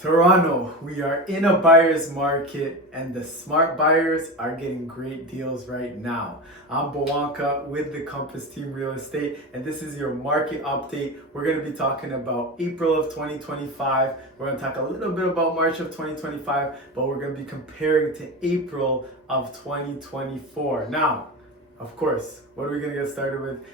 Toronto, we are in a buyer's market and the smart buyers are getting great deals right now. I'm Bwanka with the Compass Team Real Estate and this is your market update. We're going to be talking about April of 2025. We're going to talk a little bit about March of 2025, but we're going to be comparing to April of 2024. Now, of course, what are we going to get started with?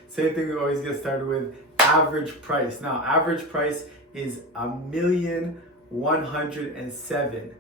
Same thing we always get started with, average price. Now, average price is $1,107,000,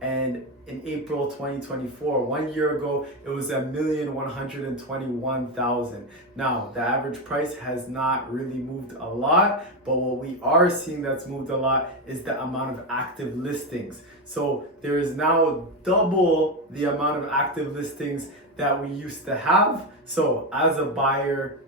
and in April 2024, 1 year ago, it was $1,121,000. Now, the average price has not really moved a lot, but what we are seeing that's moved a lot is the amount of active listings. So there is now double the amount of active listings that we used to have. So as a buyer,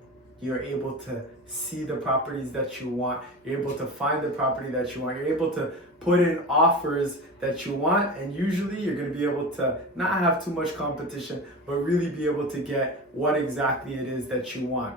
you're able to see the properties that you want. You're able to find the property that you want. You're able to put in offers that you want. And usually you're going to be able to not have too much competition, but really be able to get what exactly it is that you want.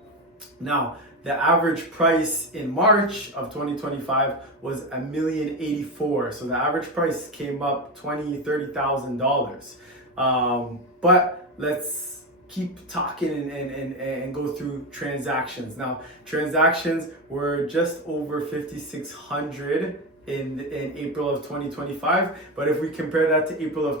Now, the average price in March of 2025 was $1,084,000. So the average price came up $20,000-$30,000. But let's keep talking and go through transactions. Now, transactions were just over 5,600 in April of 2025, but if we compare that to April of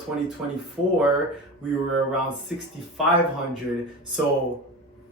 2024, we were around 6,500. So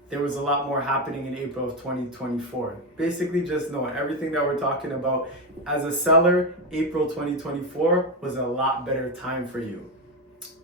there was a lot more happening in April of 2024. Basically, just know everything that we're talking about as a seller, April 2024 was a lot better time for you.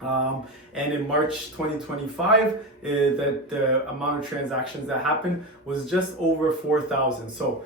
And in March 2025, the amount of transactions that happened was just over 4,000. So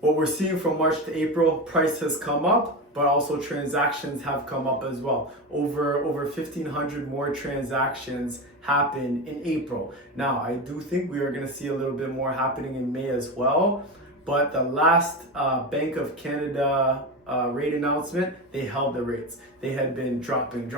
what we're seeing from March to April, price has come up, but also transactions have come up as well. Over 1,500 more transactions happened in April. Now, I do think we are going to see a little bit more happening in May as well, but the last Bank of Canada rate announcement, they held the rates. They had been dropping,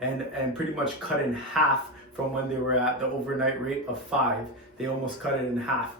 and pretty much cut in half from when they were at the overnight rate of 5. They almost cut it in half.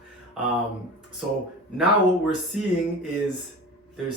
So now what we're seeing is the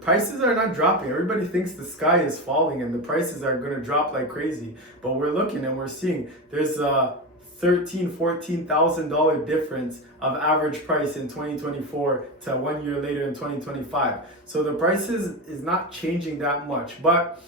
prices are not dropping. Everybody thinks the sky is falling and the prices are going to drop like crazy. But we're looking and we're seeing there's a $13,000-$14,000 difference of average price in 2024 to 1 year later in 2025. So the prices is not changing that much, but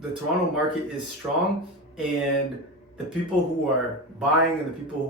the Toronto market is strong, and the people who are buying and the people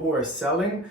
who are selling,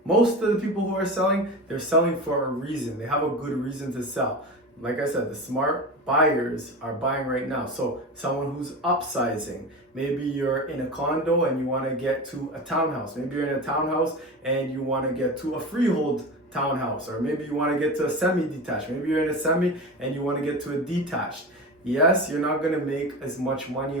most of the people who are selling, they're selling for a reason. They have a good reason to sell. Like I said, the smart buyers are buying right now. So someone who's upsizing, maybe you're in a condo and you want to get to a townhouse. Maybe you're in a townhouse and you want to get to a freehold townhouse, or maybe you want to get to a semi-detached. Maybe you're in a semi and you want to get to a detached. Yes, you're not going to make as much money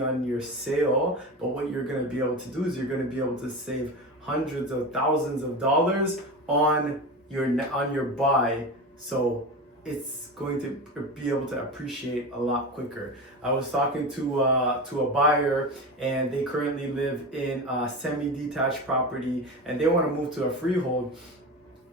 on your sale, but what you're going to be able to do is you're going to be able to save hundreds of thousands of dollars on your buy. So it's going to be able to appreciate a lot quicker. I was talking to a buyer, and they currently live in a semi-detached property and they want to move to a freehold.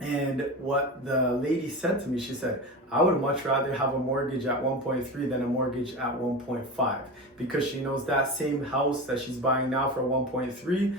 And what the lady said to me, she said, I would much rather have a mortgage at 1.3 than a mortgage at 1.5, because she knows that same house that she's buying now for 1.3,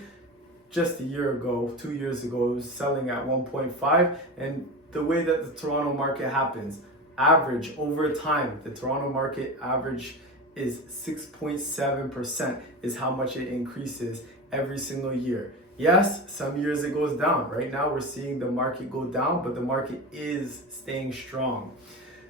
just a year ago, 2 years ago, it was selling at 1.5. And the way that the Toronto market happens, average over time, the Toronto market average is 6.7% is how much it increases every single year. Yes, some years it goes down. Right now we're seeing the market go down, but the market is staying strong.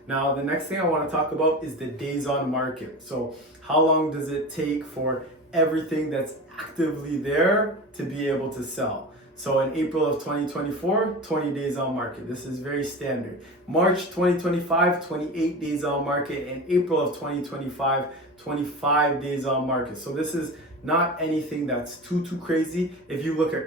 Now, the next thing I want to talk about is the days on market. So how long does it take for everything that's actively there to be able to sell? So in April of 2024, 20 days on market. This is very standard. March 2025, 28 days on market. And April of 2025, 25 days on market. So this is not anything that's too crazy. If you look at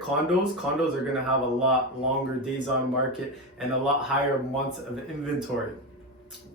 condos are going to have a lot longer days on market and a lot higher months of inventory.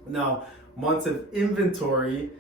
Now, months of inventory,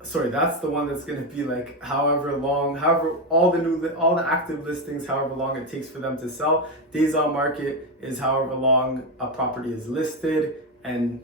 that's the one that's going to be like however all the active listings, however long it takes for them to sell. Days on market is however long a property is listed, and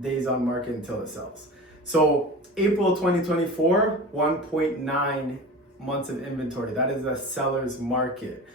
days on market until it sells. So April 2024, 1.9 months of inventory. That is a seller's market.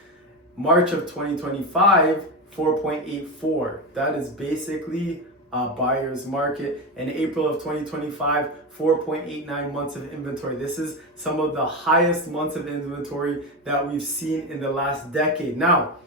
March of 2025, 4.84. That is basically a buyer's market. In April of 2025, 4.89 months of inventory. This is some of the highest months of inventory that we've seen in the last decade. Now,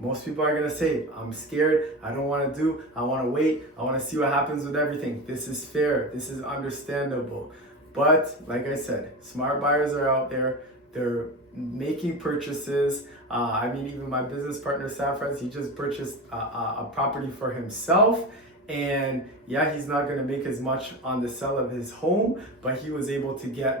most people are gonna say, I'm scared, I don't wanna do, I wanna wait, I wanna see what happens with everything. This is fair, this is understandable. But like I said, smart buyers are out there, they're making purchases. I mean, even my business partner, Safraz, he just purchased a property for himself. And yeah, he's not gonna make as much on the sale of his home, but he was able to get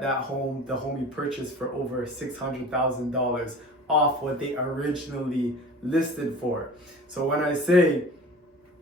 that home, the home he purchased, for over $600,000 off what they originally listed for. So when I say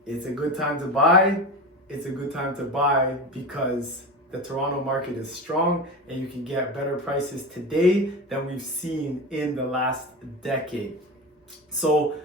it's a good time to buy, it's a good time to buy because the Toronto market is strong and you can get better prices today than we've seen in the last decade. So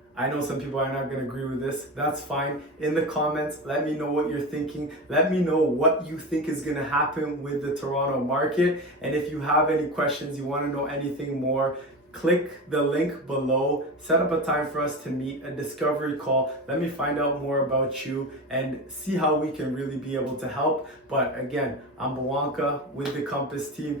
I know some people are not going to agree with this. That's fine. In the comments, let me know what you're thinking. Let me know what you think is going to happen with the Toronto market. And if you have any questions, you want to know anything more, click the link below, set up a time for us to meet, a discovery call. Let me find out more about you and see how we can really be able to help. But again, I'm Bwanka with the Compass team.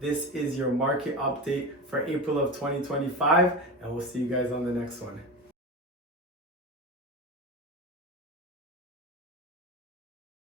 This is your market update for April of 2025, and we'll see you guys on the next one.